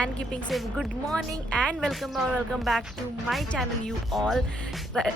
and keeping safe. Good morning and welcome back to my channel, you all.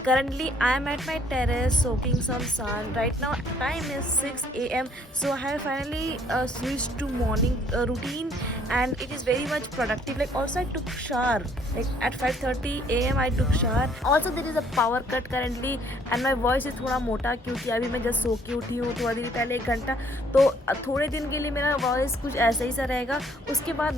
Currently, I am at my terrace soaking some sun. Right now, time is 6 a.m. So I have finally switched to morning routine, and it is very much productive. Like also, I took shower. Like at 5:30 a.m. I took shower. Also, there is a power cut currently, and my voice is थोड़ा मोटा क्योंकि अभी मैं just so के उठी हूँ थोड़ा देर पहले 1 घंटा. तो थोड़े दिन के लिए मेरा वॉइस कुछ ऐसा ही सा रहेगा, उसके बाद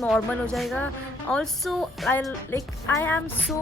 नॉर्मल हो जाएगा. Also I am so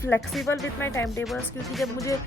flexible with my time tables, क्योंकि जब मुझे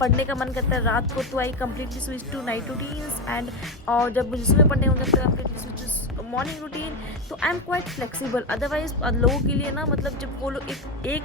पढ़ने का मन करता है रात को तो I completely switch to night routines, and और जब मुझे सुबह पढ़ने का मन करता है completely switch to morning routine. तो I am quite flexible. Otherwise लोगों के लिए ना, मतलब जब वो लोग एक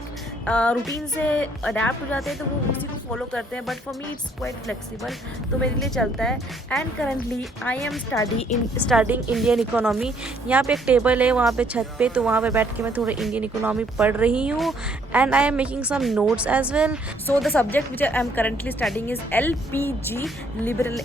रूटीन से अडेप्ट हो जाते हैं तो वो उसी को फॉलो करते हैं, but for me it's quite flexible, तो मेरे लिए चलता है. And currently I am studying Indian economy. यहाँ पे एक टेबल है वहाँ पे छत पे, तो वहाँ पे बैठ के मैं थोड़ा इंडियन इकोनॉमी पढ़ रही हूँ, and I am making some notes as well. So the subject which I am currently studying is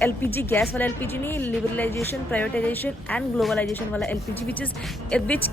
LPG gas वाला LPG नहीं, लिबरलाइजेशन, प्राइवेटाइजेशन एंड ग्लोबलाइजेशन वाला LPG which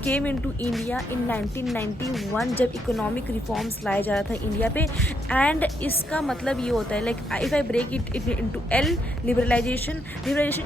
came into India in 1991, जब economic reforms लाया जा रहा था India पे. And इसका मतलब ये होता है, like if I break it into liberalisation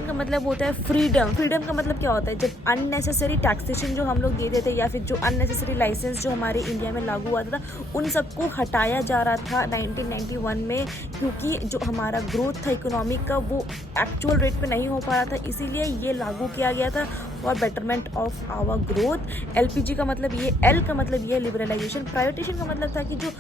का मतलब होता है फ्रीडम का मतलब क्या होता है, जब अननेसेसरी टैक्सेशन जो हम लोग देते थे या फिर जो अननेसेसरी लाइसेंस जो हमारे इंडिया में लागू हुआ था उन सबको हटाया जा रहा था 1991 में, क्योंकि जो हमारा ग्रोथ था इकोनॉमिक का वो एक्चुअल रेट पे नहीं हो पा रहा था, इसीलिए ये लागू किया गया था for betterment of our growth. LPG का मतलब ये, L का मतलब ये लिबरलाइजेशन. प्राइवेटेशन का मतलब था कि जो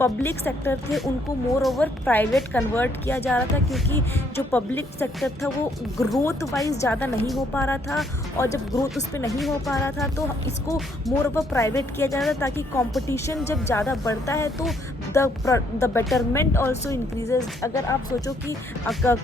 पब्लिक सेक्टर थे उनको मोर ओवर प्राइवेट कन्वर्ट किया जा रहा था, क्योंकि जो पब्लिक सेक्टर था वो ग्रोथ वाइज ज़्यादा नहीं हो पा रहा था, और जब ग्रोथ उस पर नहीं हो पा रहा था तो इसको मोर ओवर प्राइवेट किया जा रहा था, ताकि कंपटीशन जब ज़्यादा बढ़ता है तो द बेटरमेंट ऑल्सो इंक्रीजेज. अगर आप सोचो कि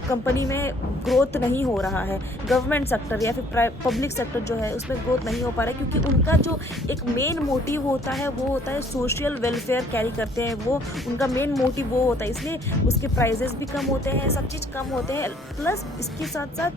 कंपनी में ग्रोथ नहीं हो रहा है, गवर्नमेंट सेक्टर या फिर पब्लिक सेक्टर जो है उसमें ग्रोथ नहीं हो पा रहा है, क्योंकि उनका जो एक मेन मोटिव होता है वो होता है सोशल वेलफेयर कैरी करते हैं, वो उनका मेन मोटिव वो होता है, इसलिए उसके प्राइजेस भी कम होते हैं, सब चीज़ कम होते हैं, प्लस इसके साथ साथ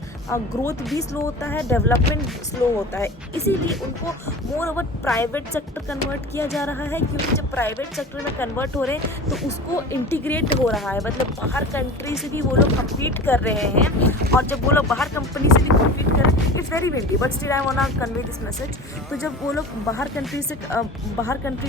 ग्रोथ भी स्लो होता है, डेवलपमेंट स्लो होता है, इसीलिए उनको more over private sector convert किया जा रहा है. क्योंकि जब प्राइवेट सेक्टर में कन्वर्ट हो रहे हैं तो उसको इंटीग्रेट हो रहा है, मतलब बाहर कंट्री से भी वो लोग कम्पीट कर रहे हैं, और जब वो लोग बाहर कंपनी से भी कम्पीट कर रहे हैं, it's very windy but still I want to convey this message. तो जब वो लोग बाहर कंट्री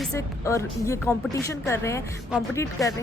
से ये कॉम्पिटिट कर रहे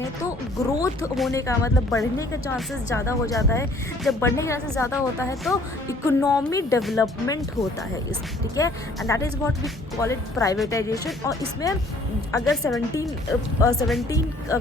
हैं तो ग्रोथ होने का मतलब बढ़ने का चांसेस ज़्यादा हो जाता है. जब बढ़ने का चांसेस ज़्यादा होता है तो इकोनॉमी डेवलपमेंट होता है इस, ठीक है, and that is what we call it privatisation. और इसमें अगर 17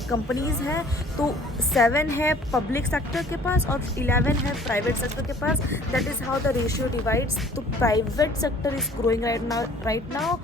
कंपनीज़ हैं तो 7 है पब्लिक सेक्टर के पास और 11 है प्राइवेट सेक्टर के पास. That is how the ratio divides. तो private sector is growing right now.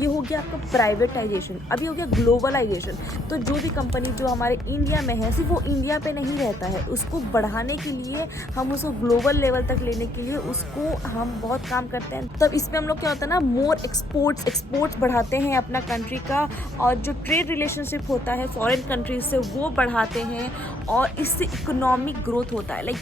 ये हो गया आपका प्राइवेटाइजेशन. अभी हो गया ग्लोबलाइजेशन. तो जो भी कंपनी जो हमारे इंडिया में है सिर्फ वो इंडिया पे नहीं रहता है, उसको बढ़ाने के लिए, हम उसको ग्लोबल लेवल तक लेने के लिए उसको हम बहुत काम करते हैं. तब इसमें हम लोग क्या होता है ना, मोर एक्सपोर्ट्स बढ़ाते हैं अपना कंट्री का, और जो ट्रेड रिलेशनशिप होता है फॉरेन कंट्रीज से वो बढ़ाते हैं, और इससे इकोनॉमिक ग्रोथ होता है. लाइक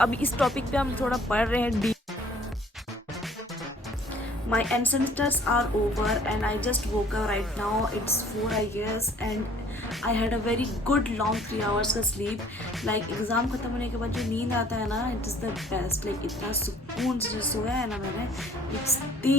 अभी इस टॉपिक पे हम थोड़ा पढ़ रहे हैं. My ancestors are over and I just woke up right now. It's 4 I guess, and I had a very good long 3 hours का sleep. Like एग्ज़ाम ख़त्म होने के बाद जो नींद आता है ना, it is the best. Like इतना सुकून से जो सोया है ना मैंने, it's the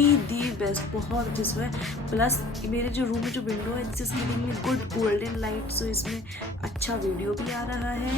best. बहुत अच्छे सोया. प्लस मेरे जो रूम में जो विंडो है, it's just giving me good golden light, so इसमें अच्छा वीडियो भी आ रहा है.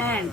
And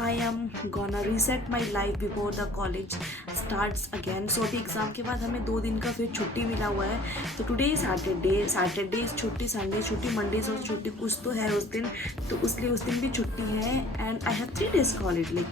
I am gonna reset my life before the college starts again. So अभी एग्ज़ाम के बाद हमें 2 दिन का फिर छुट्टी मिला हुआ है. तो टुडे सैटरडे छुट्टी, संडे छुट्टी, मंडे से छुट्टी, कुछ तो है उस दिन, तो इसलिए उस दिन भी छुट्टी है. And I have 3 days college. Like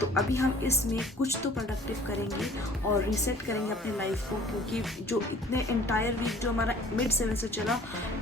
तो अभी हम इसमें कुछ तो प्रोडक्टिव करेंगे और रीसेट करेंगे अपनी लाइफ को, क्योंकि जो इतने एंटायर वीक जो हमारा मिड सेमेस्टर चला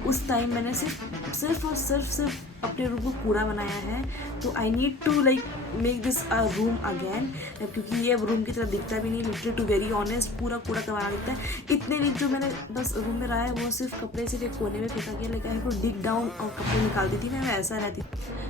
उस टाइम मैंने सिर्फ और सिर्फ अपने रूम को कूड़ा बनाया है. तो I need to like make this a room again, क्योंकि ये रूम की तरह दिखता भी नहीं. लिटरली टू वेरी ऑनेस्ट पूरा कूड़ा कबाड़ा दिखता है. इतने वीक जो मैंने बस रूम में रहा है वो सिर्फ कपड़े सिर्फ एक कोने में फेंका गया, लेकिन I have to dig down और कपड़े निकालती थी मैं ऐसा रहती.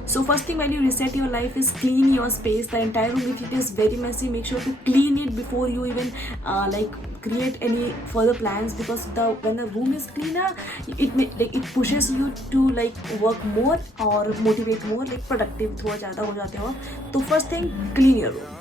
So first thing when you reset your life is clean your space, the entire room. If it is very messy, make sure to clean it before you even like create any further plans, because when the room is cleaner, it pushes you to like work more or motivate more, like productive थोड़ा ज़्यादा हो जाते हो. तो first thing, clean your room.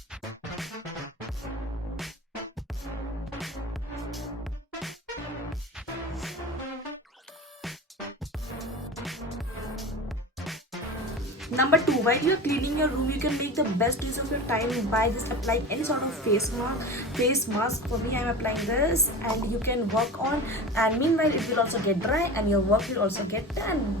Number two, while you're cleaning your room, you can make the best use of your time by just applying any sort of face mask. For me, I'm applying this, and you can work on, and meanwhile it will also get dry and your work will also get done.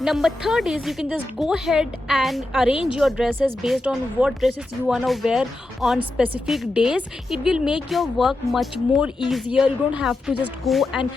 Number third is you can just go ahead and arrange your dresses based on what dresses you wanna wear on specific days. It will make your work much more easier. You don't have to just go and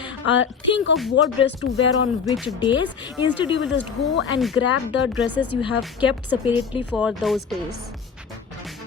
think of what dress to wear on which days. Instead, you will just go and grab the dresses you have kept separately for those days.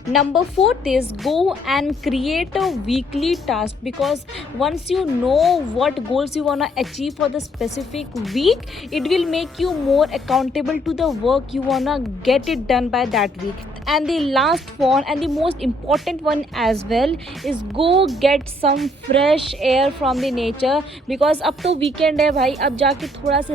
Number fourth is go and create a weekly task, because once you know what goals you wanna achieve for the specific week, it will make you more accountable to the work you wanna get it done by that week. And the last one and the most important one as well is go get some fresh air from the nature, because अब तो weekend है भाई, अब जाके थोड़ा सा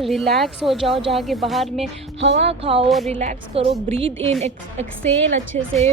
relax हो जाओ, जाके बाहर में हवा खाओ, relax करो, breathe in, exhale अच्छे से,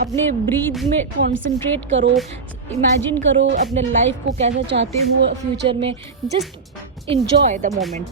अपने ब्रीथ में कॉन्सेंट्रेट करो, इमेजिन करो अपने लाइफ को कैसा चाहते हो फ्यूचर में, just enjoy the moment.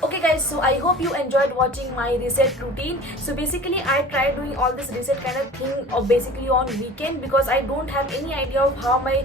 Okay guys, so I hope you enjoyed watching my reset routine. So basically I tried doing all this reset kind of thing of basically on weekend, because I don't have any idea of how my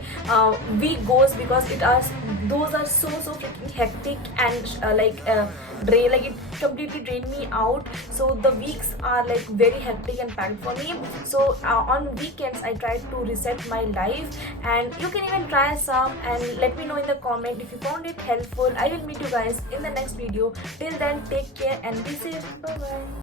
week goes, because those are so freaking hectic and like it completely drained me out. So the weeks are like very hectic and packed for me. So on weekends I tried to reset my life, and you can even try some and let me know in the comment if you found it helpful. I will meet you guys in the next video. Till then, take care and be safe. Bye bye.